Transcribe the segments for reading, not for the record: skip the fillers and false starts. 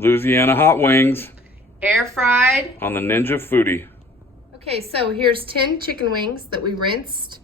Louisiana hot wings Air fried. on the Ninja Foodie. Okay, so here's 10 chicken wings that we rinsed,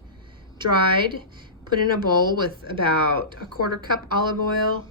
dried, put in a bowl with about a 1/4 cup olive oil,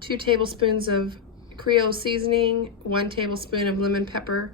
2 tablespoons of Creole seasoning, 1 tablespoon of lemon pepper,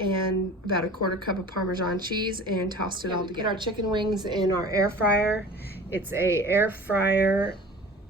and about a 1/4 cup of Parmesan cheese, and tossed it all together. Put our chicken wings in our air fryer. It's a air fryer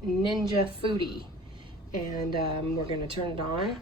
Ninja Foodie, and we're gonna turn it on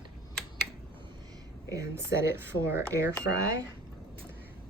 and set it for air fry.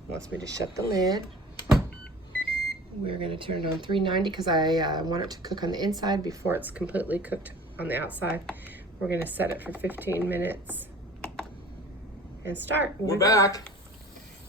Wants me to shut the lid. We're gonna turn it on 390 because I want it to cook on the inside before it's completely cooked on the outside. We're gonna set it for 15 minutes and start. We're back.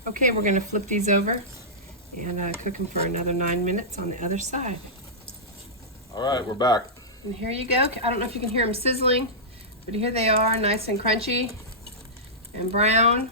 Okay, we're gonna flip these over and cook them for another 9 minutes on the other side. All right, we're back. And here you go. I don't know if you can hear them sizzling, but here they are, nice and crunchy and brown.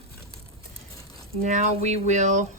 Now we will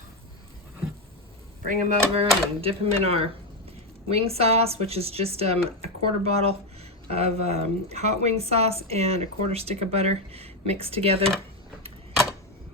bring them over and dip them in our wing sauce, which is just a 1/4 bottle of hot wing sauce and a 1/4 stick of butter mixed together.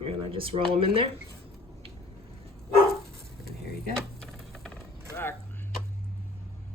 And I just roll them in there. And here you go. Back.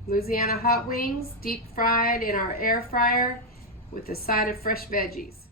Louisiana hot wings, deep fried in our air fryer with a side of fresh veggies.